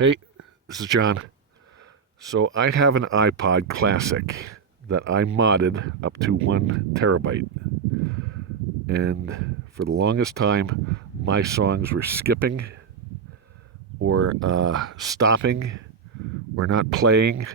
Hey, this is John. So I have an iPod Classic that I modded up to 1 terabyte. And for the longest time, my songs were skipping or stopping or not playing,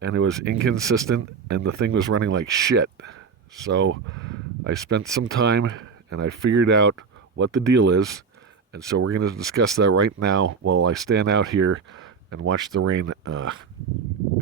and it was inconsistent, and the thing was running like shit. So I spent some time and I figured out what the deal is. And so we're going to discuss that right now while I stand out here and watch the rain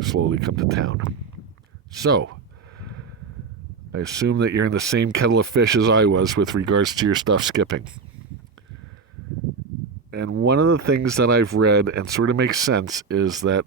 slowly come to town. So, I assume that you're in the same kettle of fish as I was with regards to your stuff skipping. And one of the things that I've read and sort of makes sense is that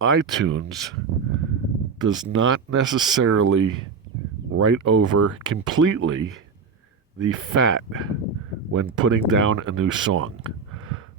iTunes does not necessarily write over completely the fat when putting down a new song.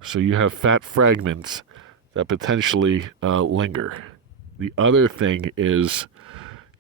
So you have fat fragments that potentially linger. The other thing is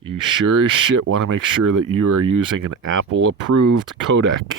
you sure as shit want to make sure that you are using an Apple-approved codec.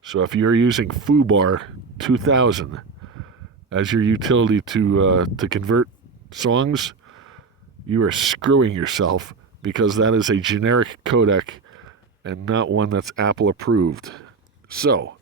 So if you're using FooBar 2000 as your utility to convert songs, you are screwing yourself because that is a generic codec and not one that's Apple approved. So,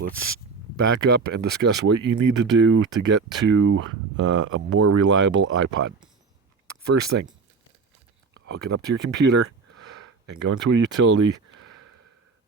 let's back up and discuss what you need to do to get to a more reliable iPod. First thing, hook it up to your computer and go into a utility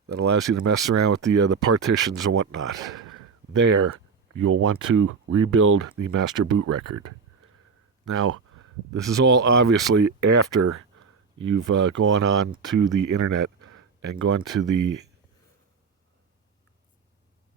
that allows you to mess around with the partitions and whatnot. There, you'll want to rebuild the master boot record. Now, this is all obviously after you've gone on to the internet and gone to the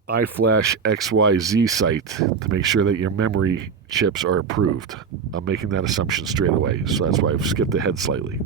Iflashxyz site to make sure that your memory chips are approved. I'm making that assumption straight away, so that's why I've skipped ahead slightly.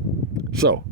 So,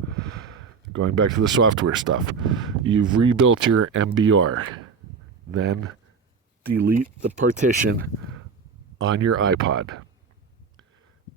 going back to the software stuff, you've rebuilt your MBR. Then delete the partition on your iPod.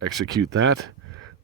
Execute that.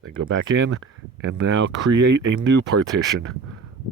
Then go back in and now create a new partition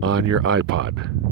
on your iPod.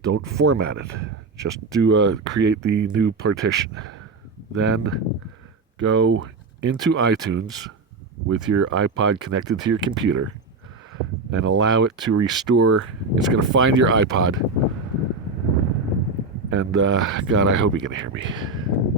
Don't format it. Just create the new partition. Then go into iTunes with your iPod connected to your computer and allow it to restore. It's going to find your iPod. And God, I hope you can hear me.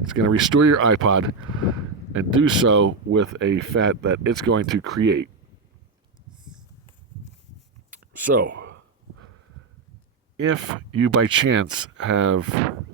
It's going to restore your iPod and do so with a FAT that it's going to create. So, if you by chance have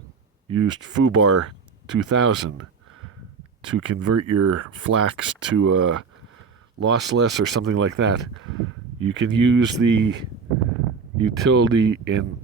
used FooBar 2000 to convert your FLAX to a lossless or something like that, you can use the utility in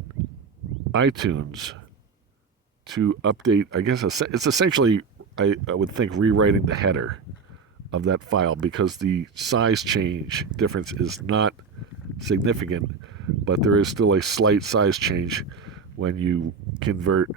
iTunes to update. I guess it's essentially, I would think, rewriting the header of that file because the size change difference is not significant, but there is still a slight size change when you convert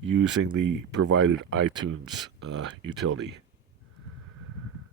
using the provided iTunes utility.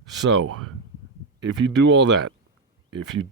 So, if you do all that, if you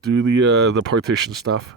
do the partition stuff,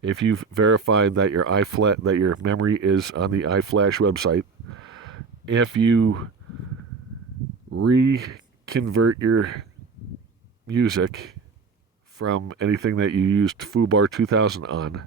if you've verified that that your memory is on the iFlash website, if you reconvert your music from anything that you used FooBar 2000 on,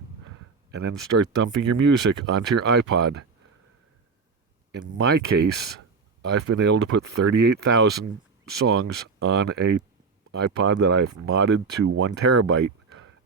and then start dumping your music onto your iPod. In my case, I've been able to put 38,000 songs on a iPod that I've modded to 1 terabyte,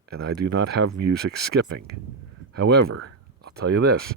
and I do not have music skipping. However, I'll tell you this,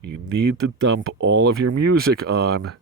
you need to dump all of your music on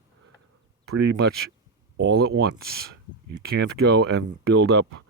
pretty much all at once. You can't go and build up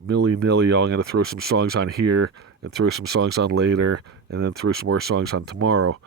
milly-nilly. I'm going to throw some songs on here and throw some songs on later and then throw some more songs on tomorrow,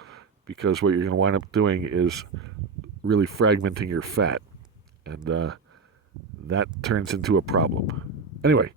because what you're going to wind up doing is really fragmenting your fat, and that turns into a problem. Anyway,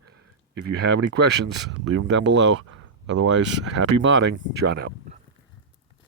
if you have any questions, leave them down below. Otherwise, happy modding. John out.